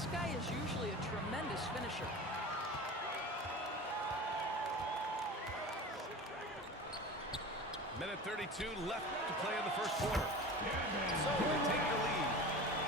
This guy is usually a tremendous finisher. Minute 32 left to play in the first quarter. So they take the lead.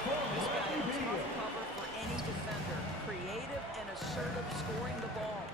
This guy is a tough cover for any defender. Creative and assertive scoring the ball.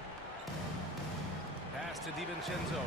Pass to DiVincenzo.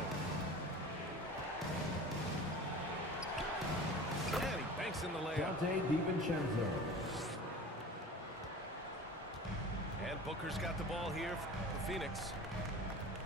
And he banks in the layup. DiVincenzo. And Booker's got the ball here for Phoenix.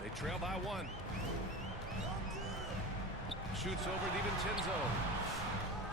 They trail by 1. Shoots over DiVincenzo.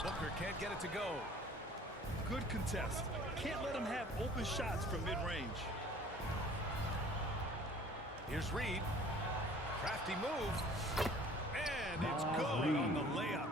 Booker can't get it to go. Good contest. Can't let him have open shots from mid-range. Here's Reed. Crafty move. And it's good on the layup.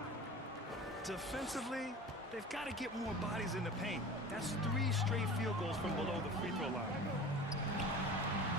Defensively, they've got to get more bodies in the paint. That's 3 straight field goals from below the free throw line.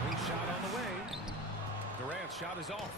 Wing shot on the way. Durant's shot is off.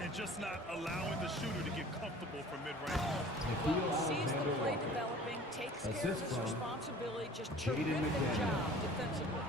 And just not allowing the shooter to get comfortable from mid-range. Well, he sees the play developing, takes care of his responsibility, just terrific job defensively.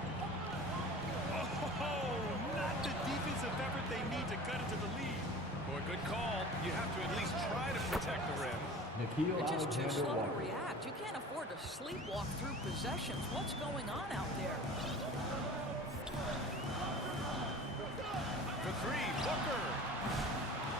Oh, not the defensive effort they need to cut into the lead. Boy, good call. You have to at least try to protect the rim. You're just too slow to react. You can't afford to sleepwalk through possessions. What's going on out there? For 3, Booker.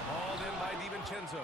Hauled in by DiVincenzo.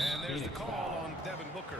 And there's the call on Devin Booker.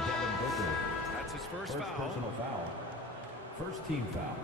That's his first foul. Personal foul. First team foul.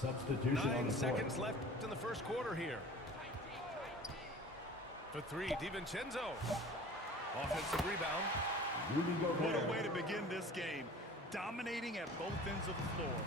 Substitution on 9 the seconds court. left in the first quarter here. For 3, DiVincenzo. Offensive rebound. What a way to begin this game. Dominating at both ends of the floor.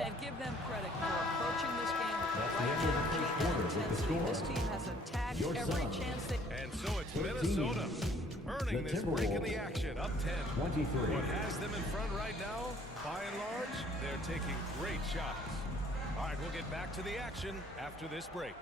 And give them credit for approaching this game with the right energy and intensity. This team has attacked every chance they... And so it's Minnesota earning this break in the action, up 10. 23. What has them in front right now, by and large, they're taking great shots. All right, we'll get back to the action after this break.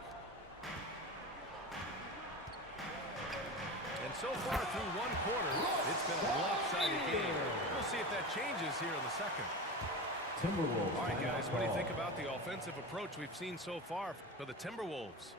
And so far through 1 quarter, it's been a lopsided game. We'll see if that changes here in the second. Timberwolves. All right, guys, what do you think about the offensive approach we've seen so far for the Timberwolves?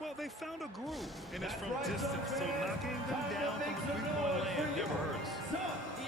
Well, they found a groove, and it's from distance, so knocking them down from the three-point land never hurts.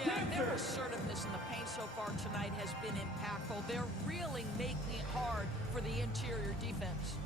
Yeah, their assertiveness in the paint so far tonight has been impactful. They're really making it hard for the interior defense.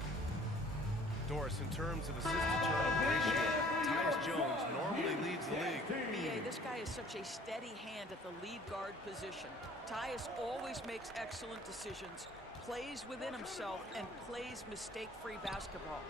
Doris, in terms of assist-to-turnover ratio, Tyus Jones normally leads the league. BA, this guy is such a steady hand at the lead guard position. Tyus always makes excellent decisions, plays within himself, and plays mistake-free basketball.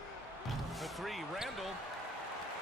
For 3, Randall.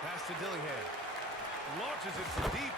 Pass to Dillingham. Launches it from deep.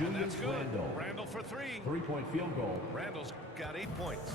And that's good. Randall for 3. 3-point field goal. Randall's got 8 points.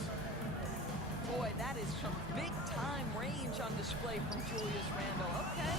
Boy, that is some big-time range on display from Julius Randle. Okay.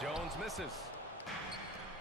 Jones misses.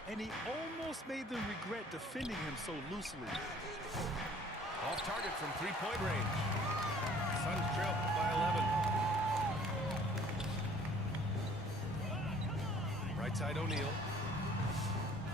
And he almost made them regret defending him so loosely. Off target from 3-point range. Suns trail by 11. Right side O'Neal.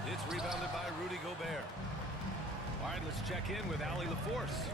It's rebounded by Rudy Gobert. All right, let's check in with Allie LaForce.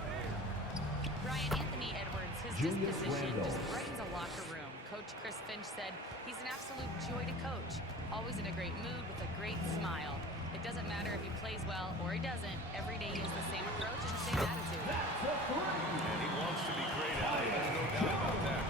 Brian, Anthony Edwards, his disposition just brightens a locker room. Coach Chris Finch said he's an absolute joy to coach. Always in a great mood with a great smile. It doesn't matter if he plays well or he doesn't. Every day he has the same approach and same attitude. And he wants to be great, Allie. There's no doubt about that.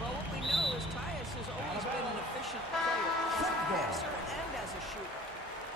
Well, what we know is Tyus has always been an efficient player as a passer and as a shooter.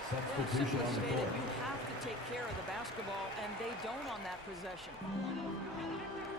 Substitution on the stated, court. you have to take care of the basketball, and they don't on that possession.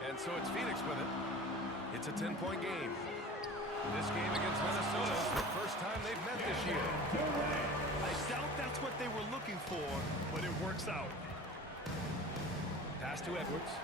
And so it's Phoenix with it. It's a 10-point game. This game against Minnesota is the first time they've met this year. I doubt that's what they were looking for, but it works out. Pass to Edwards.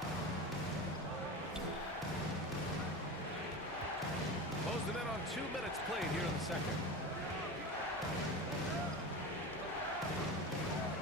Close them in on 2 minutes played here in the second.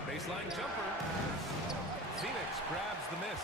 Baseline jumper. Phoenix grabs the miss.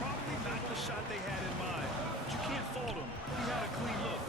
Probably not the shot they had in mind, but you can't fault him. He had a clean look.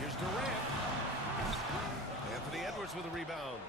Here's Durant. Anthony Edwards with a rebound.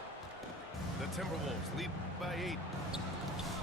The Timberwolves lead by 8.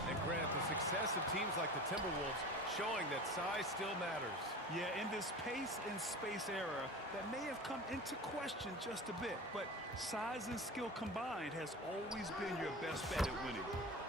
And Grant, the success of teams like the Timberwolves showing that size still matters. Yeah, in this pace and space era, that may have come into question just a bit, but size and skill combined has always been your best bet at winning.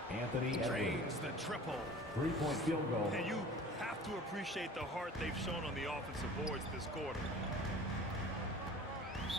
Anthony Drains Edwards. the triple. 3-point field goal. And you have to appreciate the heart they've shown on the offensive boards this quarter.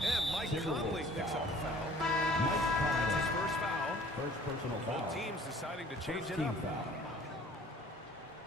And Mike Conley Timberwolves picks up foul. the foul. Mike That's his Conley. first foul. First personal foul. Both teams deciding to change First it team up. foul.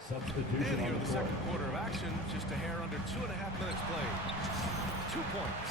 Substitution And here on the the court. second quarter of action, just a hair under 2.5 minutes played. 2 points.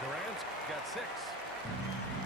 Durant's got 6.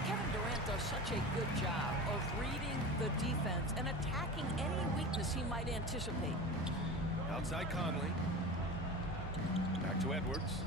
Kevin Durant does such a good job of reading the defense and attacking any weakness he might anticipate. Outside Conley. Back to Edwards.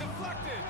Deflected.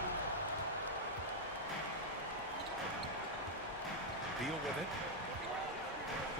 Beal with it.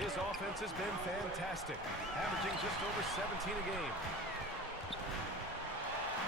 His offense has been fantastic, averaging just over 17 a game.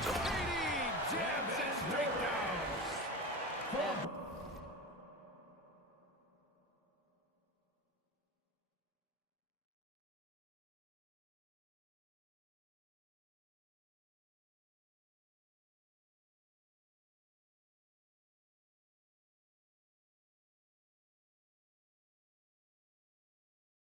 80 jams it straight down.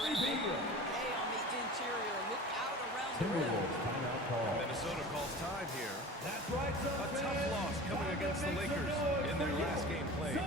Hey, on the interior, look out around the rim. Timberwolves timeout call. Minnesota calls time here. That's right, A tough loss coming against the Lakers in their last game played.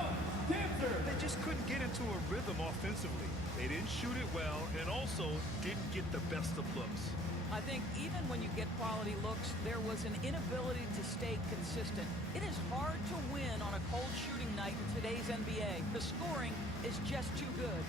They just couldn't get into a rhythm offensively. They didn't shoot it well and also didn't get the best of looks. I think even when you get quality looks, there was an inability to stay consistent. It is hard to win on a cold shooting night in today's NBA. The scoring is just too good.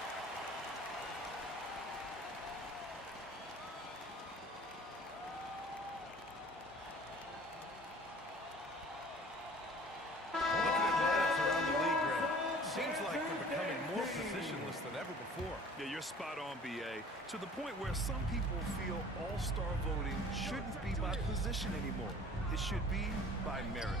Yeah, you're spot on, BA. To the point where some people feel all-star voting shouldn't be by position anymore. It should be by merit.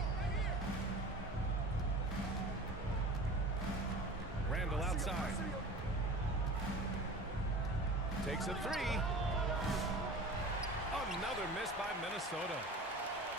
Randall outside. Takes a 3. Another miss by Minnesota.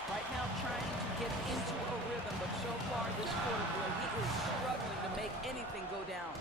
Right now trying to get into a rhythm, but so far this quarter, boy, he is struggling to make anything go down.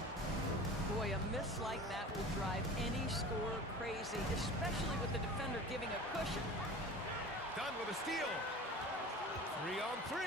Boy, a miss like that will drive any scorer crazy, especially with the defender giving a cushion. Done with a steal. 3 on 3.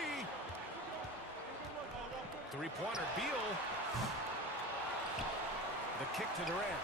Three-pointer, Beal. The kick to Durant.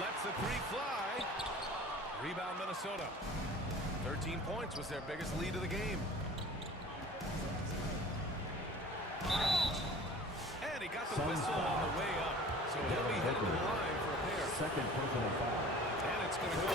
Lets the 3 fly. Rebound, Minnesota. 13 points was their biggest lead of the game.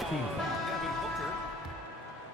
team foul. Devin Booker.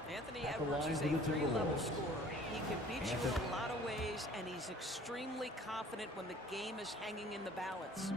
Anthony At the Edwards line is for a the three-level Timberwolves. scorer. He can beat you in a lot of ways, and he's extremely confident when the game is hanging in the balance.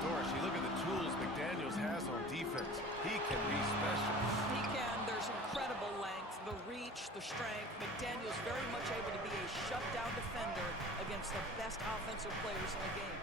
Doris, you look at the tools McDaniels has on defense. He can be special. He can. There's incredible length, the reach, the strength. McDaniels very much able to be a shutdown defender against the best offensive players in the game.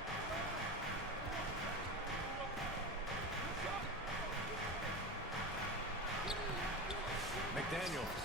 McDaniels.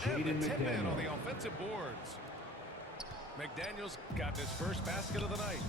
Jaden And the tip in on McDaniels. the offensive boards. McDaniels got his first basket of the night.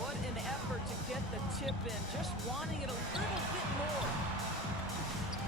What an effort to get the tip in, just wanting it a little bit more.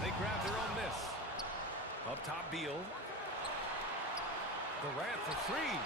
They grab their own miss. Up top, Beal. Durant for three.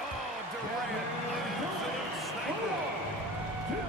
Oh, Durant. An absolute sniper.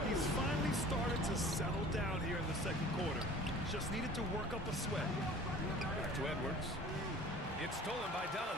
He's finally started to settle down here in the second quarter. Just needed to work up a sweat. Back to Edwards. It's stolen by Dunn.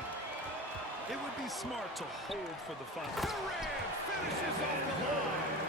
It would be smart to hold for the foul. Durant finishes off the line.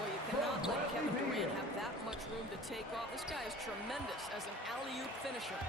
Well, you cannot let Kevin Durant have that much room to take off. This guy is tremendous as an alley-oop finisher.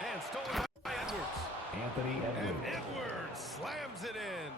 And stolen by Edwards. Anthony And Edwards. Edwards slams it in.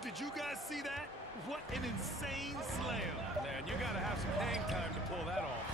Did you guys see that? What an insane slam. Man, you got to have some hang time to pull that off.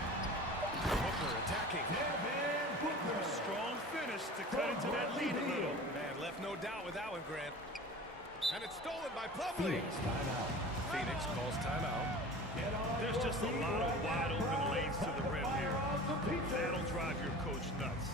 Booker attacking. Strong finish to cut into that lead a little. Man, left no doubt with that one, Grant. And it's stolen by Plumlee. Phoenix timeout. Phoenix calls timeout. There's just a lot of wide open lanes to the rim here. That'll drive your coach nuts.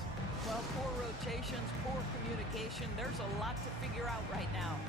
Well, poor rotations, poor communication. There's a lot to figure out right now.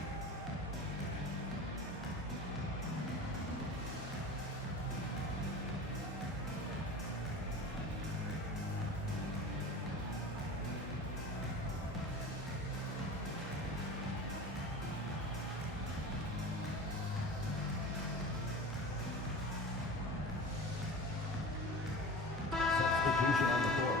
Substitution on the court.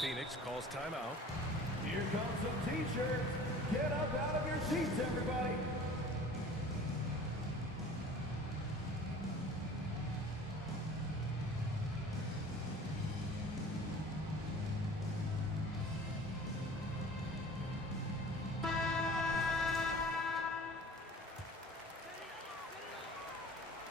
Phoenix calls timeout. Here comes some t-shirts. Get up out of your seats, everybody.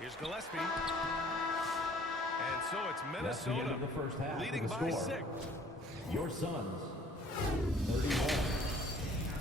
Here's Gillespie. And so it's That's the end Minnesota of the first half. leading With the by score. 6. Your Suns, 31.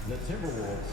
The Timberwolves,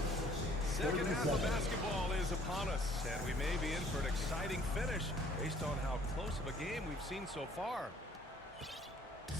Second half of 37. basketball is upon us, and we may be in for an exciting finish based on how close of a game we've seen so far.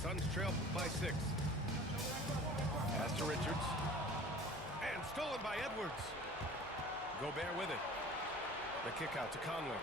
Suns trail by 6. Pass to Richards. And stolen by Edwards. Gobert with it. The kick out to Conley.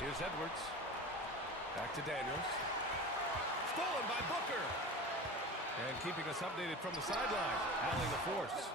Here's Edwards. Back to Daniels. Stolen by Booker. And keeping us updated from the sideline, battling the force.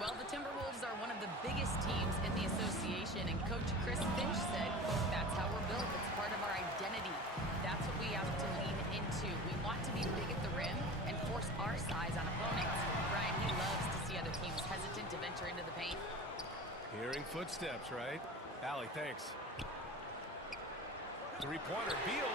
Well, the Timberwolves are one of the biggest teams in the association, and Coach Chris Finch said, quote, "That's how we're built. It's part of our identity. That's what we have to lean into. We want to be big at the rim and force our size on opponents." Brian, he loves to see other teams hesitant to venture into the paint. Hearing footsteps, right? Allie, thanks. Three-pointer, Beal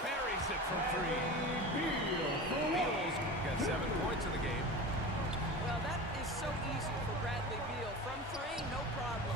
buries it from 3. Beal's got 7 points in the game. Well, that is so easy for Bradley Beal. From 3, no problem.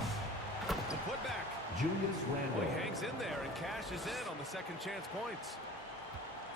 The putback. Julius Randle. He hangs in there and cashes in on the second chance points.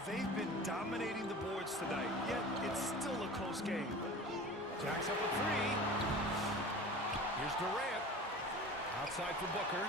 They've been dominating the boards tonight, yet it's still a close game. Jacks up a 3. Here's Durant. Outside for Booker.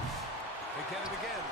They get it again.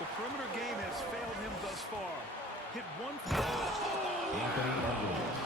The perimeter game has failed him thus far. Hit one foul. Anthony Edwards.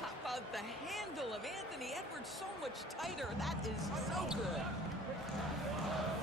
How about the handle of Anthony Edwards so much tighter? That is so good.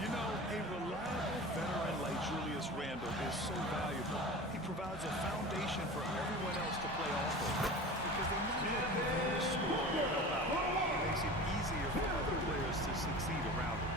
You know, a reliable veteran like Julius Randle is so valuable. He provides a foundation for everyone else to play off of because they know that he can score and help out. It makes it easier for other players to succeed around him.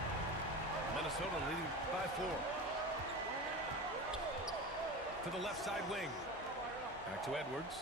Minnesota leading by 4. To the left side wing. Back to Edwards.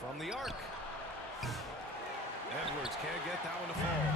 From the arc. Edwards Just can't get that one to fall.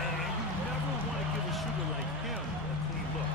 And you never want to give a shooter like him a clean look.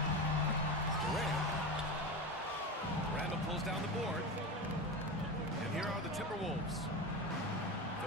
Durant. Randall pulls down the board. And here are the Timberwolves.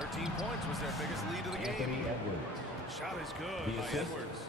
13 points was their biggest lead of the game. Shot is good by Edwards.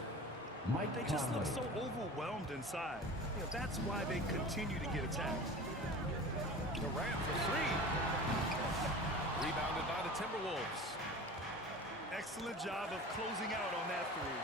They just look so overwhelmed inside. You know, that's why they continue to get attacked. Durant for three. Rebounded by the Timberwolves. Excellent job of closing out on that three.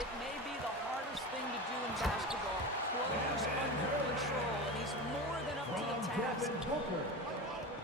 It may be the hardest thing to do in basketball. Close under control, and he's more than up to the task.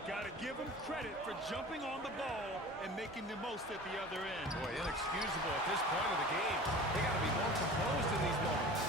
Gotta give him credit for jumping on the ball and making the most at the other end. Boy, inexcusable at this point of the game. They gotta be more composed in these moments.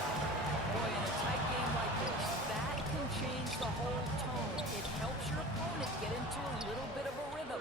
Boy, in a tight game like this, that can change the whole tone. It helps your opponent get into a little bit of a rhythm.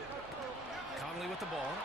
Conley with the ball.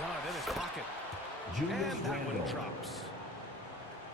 Done in his pocket. And that one drops.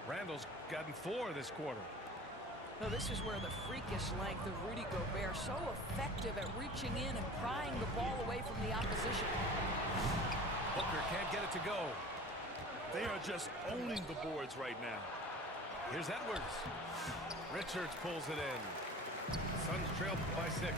Randall's gotten 4 this quarter. Now, this is where the freakish length of Rudy Gobert so effective at reaching in and prying the ball away from the opposition. Booker can't get it to go. They are just owning the boards right now. Here's Edwards. Richards pulls it in. Suns trail by 6.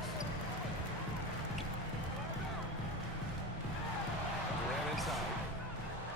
Durant inside.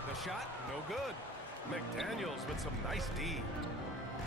The shot, no good. McDaniels with some nice D.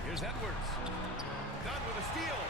Here's Edwards. Done with a steal.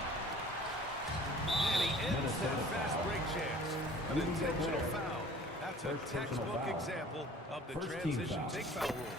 And he ends that fast break chance. An intentional foul. That's a textbook example of the transition take foul rule.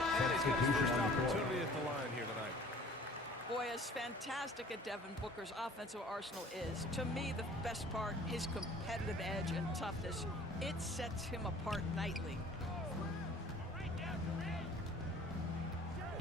And he's got his first opportunity at the line here tonight. Boy, as fantastic as Devin Booker's offensive arsenal is, to me the best part, his competitive edge and toughness, it sets him apart nightly.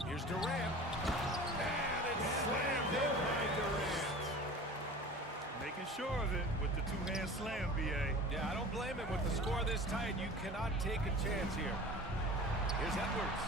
Here's Durant. And it's slammed in by Durant. Making sure of it with the two-hand slam, B.A. Yeah, I don't blame him. With the score this tight, you cannot take a chance here. Here's Edwards.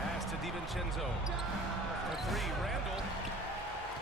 Pass to DiVincenzo. For 3, Randall.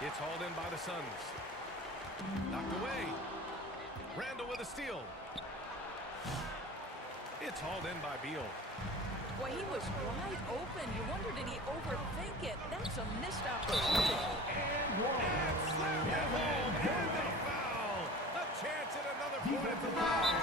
It's hauled in by the Suns. Knocked away. Randall with a steal. It's hauled in by Beal. Boy, he was wide open. You wonder, did he overthink it? That's a missed opportunity. And slammed it home. And the foul. A chance at another point at the line.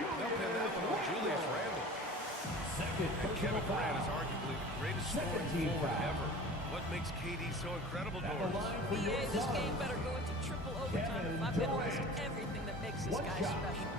They'll pin that one on Julius Randle. And Kevin Durant is arguably the greatest scoring forward ever. What makes KD so incredible, Doris? BA, this game better go into triple overtime if I'm going to list everything that makes this guy special.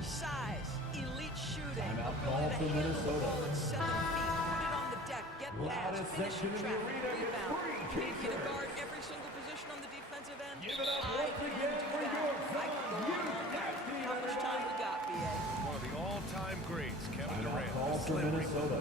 Size, elite shooting, ability to handle the ball at 7 feet, put it on the deck, get past, finish in traffic, rebound. Need you to guard every single position on the defensive end? I can do that. I can go on all night. How much time we got, BA? One of the all-time greats, Kevin Durant. The slim rebound.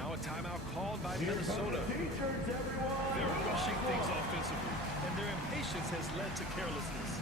Now a timeout called by Minnesota. They're rushing things offensively, and their impatience has led to carelessness.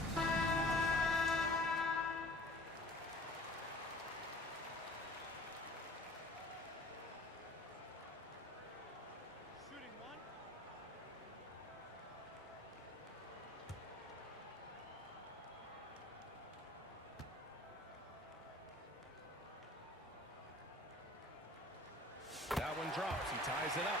That one drops. He ties it up.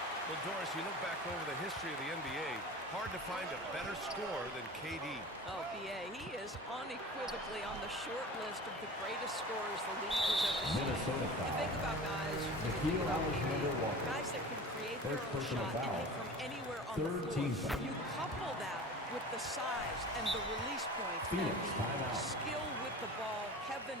Well, Doris, you look back over the history of the NBA, hard to find a better scorer than KD. Oh, BA, he is unequivocally on the short list of the greatest scorers the league has ever seen. You think about guys, you think about guys that can create their own shot and hit from anywhere on the floor. You couple that with the size and the release point and the skill with the ball. Kevin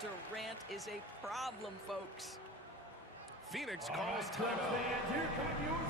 Durant is a problem, folks. Phoenix calls timeout.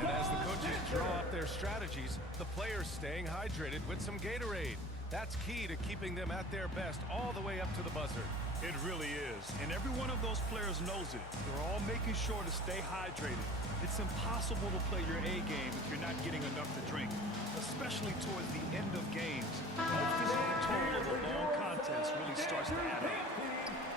And as the coaches draw up their strategies, the players staying hydrated with some Gatorade. That's key to keeping them at their best all the way up to the buzzer. It really is, and every one of those players knows it. They're all making sure to stay hydrated. It's impossible to play your A game if you're not getting enough to drink, especially towards the end of games. The physical toll of a long contest really starts to add up.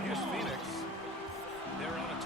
Here's Phoenix. They're on a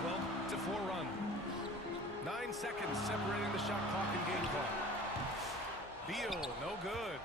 12-4 run. 9 9 seconds separating the shot clock and game clock. Beal, no good.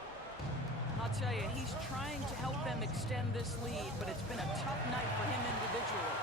I'll tell you, he's trying to help them extend this lead, but it's been a tough night for him individually.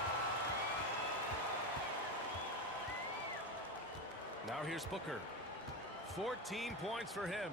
Now here's Booker. 14 points for him.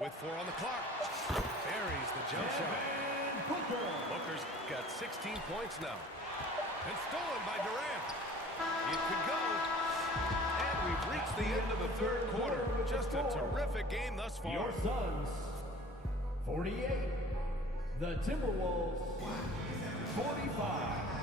With 4 on the clock. Buries the jump shot. Booker's got 16 points now. And stolen by Durant. It could go. And we've reached the end of the third quarter. Just a terrific game thus far. Your Suns, 48. The Timberwolves, 45.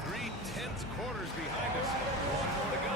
3 tense quarters behind us. 1 more to go.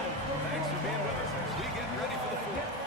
Thanks for being with us as we get ready for the fourth.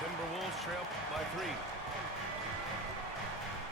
Timberwolves trail by 3.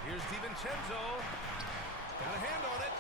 Here's DiVincenzo. Got a hand on it.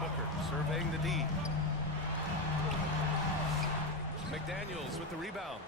Booker surveying the D. McDaniels with the rebound.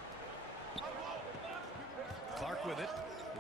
Clark with it.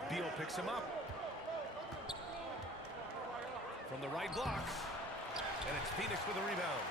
Beal picks him up. From the right block. And it's Phoenix with the rebound.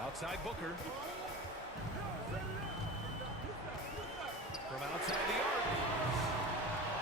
Outside Booker. From outside the arc.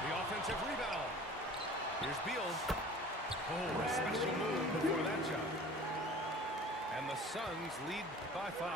The offensive rebound. Here's Beal. Oh, a special move before that shot. And the Suns lead by 5.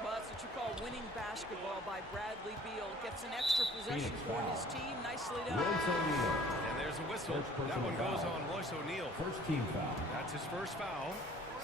Well, that's what you call winning basketball by Bradley Beal. Gets an extra possession for his team. Nicely done. Royce O'Neal. And there's a whistle. That one goes on Royce O'Neal. First team foul. That's his first foul.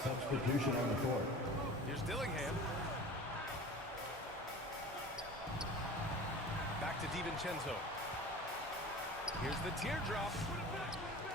Substitution on the court. Here's Dillingham. Back to DiVincenzo. Here's the teardrop.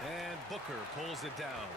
And Booker pulls it down.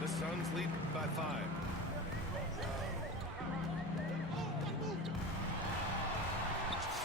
The Suns lead by 5.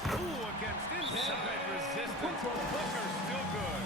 Ooh, against inside resistance. Booker's still good.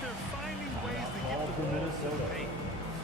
They're finding ways to Ball get for the ball Minnesota. away.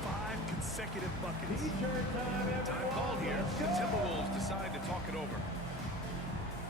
5 consecutive buckets. Time called here. The Timberwolves decide to talk it over.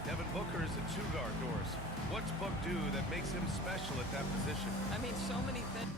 Devin Booker is a 2-guard, Doris. What's Book do that makes him special at that position? I mean, so many things.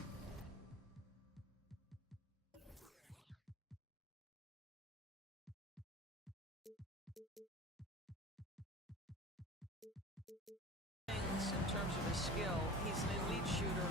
In terms of his skill, he's an elite shooter.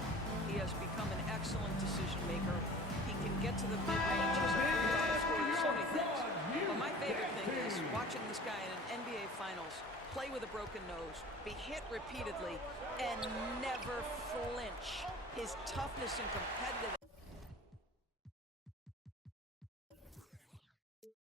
He has become an excellent decision maker. He can get to the mid-range. He's so many things. But my favorite thing is watching this guy in an NBA Finals play with a broken nose, be hit repeatedly, and never flinch. His toughness and competitive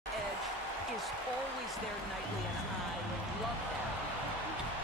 edge is always there nightly, and I love that.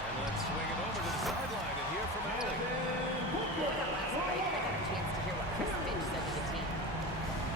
And let's swing it over to the sideline and hear from Alec. Before that last break, I got a chance to hear what Chris Finch said to the team.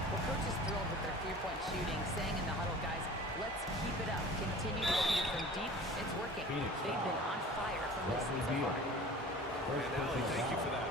Well, coach is thrilled with their 3-point shooting, saying in the huddle, guys, let's keep it up. Continue to shoot it from deep. It's working. They've been on fire from this so far. And Alec, thank you for that.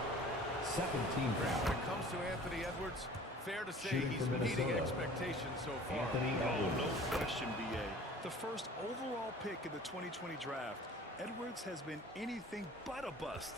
Second team Grant, foul. when it comes to Anthony Edwards, fair to say Shooting he's for meeting Minnesota. expectations so far. Anthony Oh, Edwards. no question, B.A. The first overall pick in the 2020 draft. Edwards has been anything but a bust.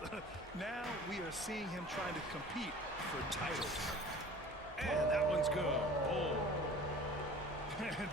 Now we are seeing him trying to compete for titles. And that one's good. Oh.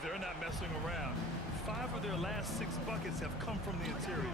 They're not messing around. 5 of their last 6 buckets have come from the interior.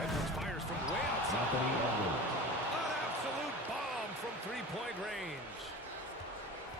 Edwards fires from way outside. Anthony Edwards. An absolute bomb from 3-point range.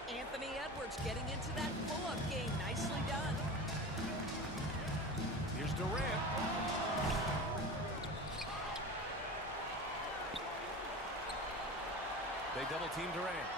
Anthony Edwards getting into that pull-up game. Nicely done. Here's Durant. They double-team Durant.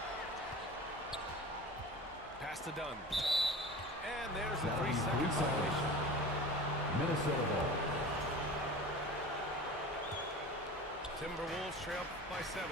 Pass to Dunn. And there's a 3-second violation. Minnesota ball. Timberwolves trail by 7.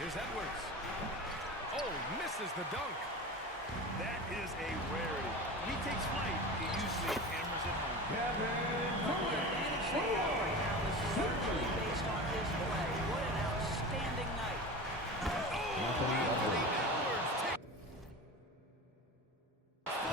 Here's Edwards. Oh, misses the dunk. That is a rarity. When he takes flight, he usually hammers it home. The advantage they have right now is largely based on his play. What an outstanding night. Anthony Edwards.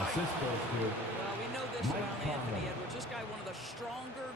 Assist goes to Well, we know this this about Anthony Edwards. This guy, one of the stronger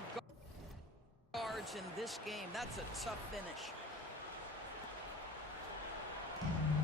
guards in this game. That's a tough finish.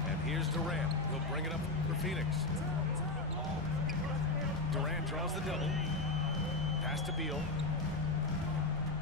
And here's Durant. He'll bring it up for Phoenix. Durant draws the double. Pass to Beal.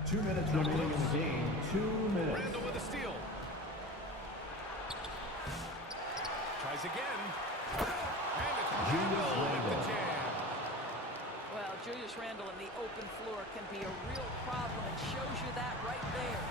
2 minutes remaining in the game. 2 minutes. Randall with a steal. Tries again. And it's Randall with the jam. Well, Julius Randle in the open floor can be a real problem and shows you that right there.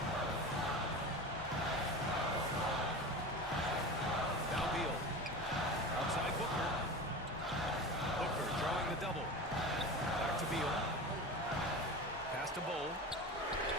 Now Beal. Outside Booker. Booker drawing the double. Back to Beal. Pass to Bowl.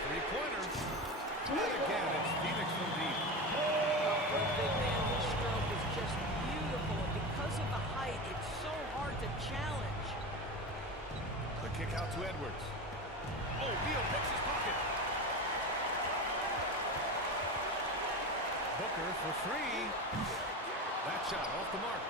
Three-pointer. And again, it's Phoenix from deep. For a big man, his stroke is just beautiful. And because of the height, it's so hard to challenge. The kick out to Edwards. Oh, Beal picks his pocket. Booker for three. That shot off the mark.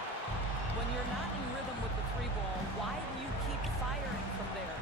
When you're not in rhythm with the three ball, why do you keep firing from there?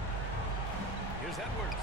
Here's Edwards.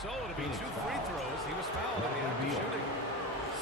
So it'll be 2 free throws. He was fouled in the act of shooting.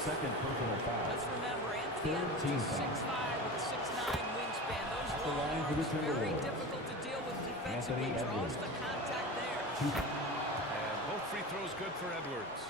Second personal foul. Let's remember, Anthony Edwards is 6'5" with a 6'9" wingspan. Those the long line for the arms, very Timberwolves. difficult to deal with defensively. Draws the contact there. And both free throws good for Edwards.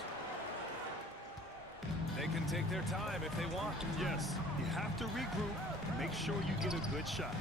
They can take their time if they want. Yes, you have to regroup. Make sure you get a good shot.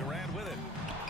Durant with it.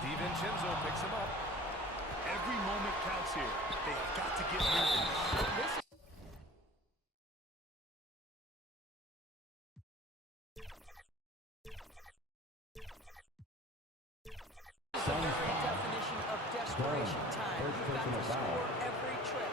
DiVincenzo picks him up. Every moment counts here. They've got to get moving. This is the very definition of desperation time. You've got to score every trip.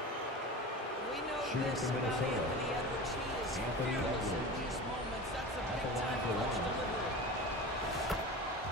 We know this about Anthony Edwards. He is fearless in these moments. That's a big-time clutch delivery.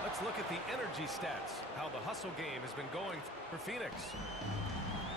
Let's look at the energy stats. How the hustle game has been going for Phoenix.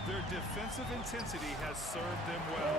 Their defensive intensity has served them well.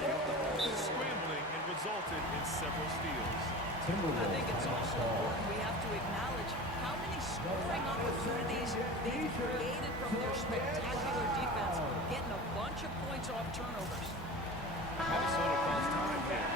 They kept the offense scrambling and resulted in several steals. I think it's also important we have to acknowledge how many scoring opportunities they've created from their spectacular defense, getting a bunch of points off turnovers. Minnesota calls time here.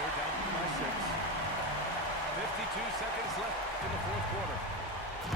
They're down by 6. 52 seconds left in the fourth quarter.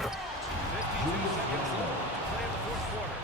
52 seconds left to play in the fourth quarter.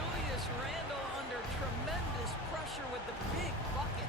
Julius Randle under tremendous pressure with the big bucket.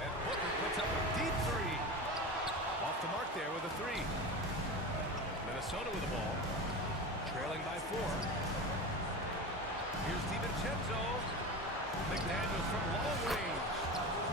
And Booker puts up a deep three. Off the mark there with a 3. Minnesota with the ball. Trailing by 4. Here's DiVincenzo. McDaniels from long range.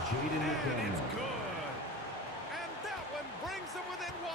Jaden And McDaniels. it's good. And that one brings them within 1.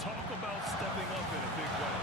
Talk about stepping up in a big way.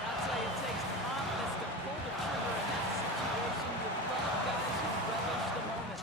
That's why it takes confidence to pull the trigger in that situation. You've got guys who relish the moment.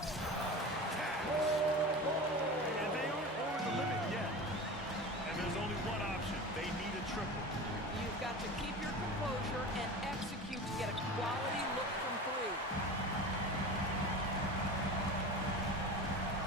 And they aren't over the limit yet. And there's only one option. They need a triple. You've got to keep your composure and execute to get a quality look from 3.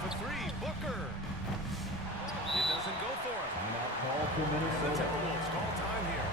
For 3, Booker. It doesn't go for him. Timeout call for The Minnesota. Timberwolves call time here.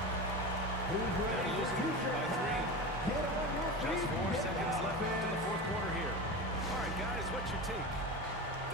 Who's ready They're for losing future by 3. time? Get on your feet. Just 4 Get seconds out left in the there. fourth quarter here. All right, guys, what's your take?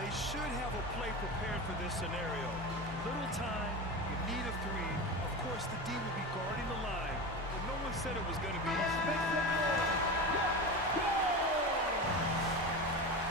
They should have a play prepared for this scenario. Little time, you need a 3. Of course, the D will be guarding the line, but no one said it was going to be easy.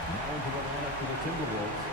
Now into the lineup for the Timberwolves.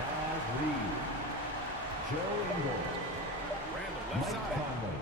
Nas Reed. Joe Ingles. Randall, left Mike side. Conley.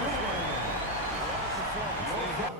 What a performance they have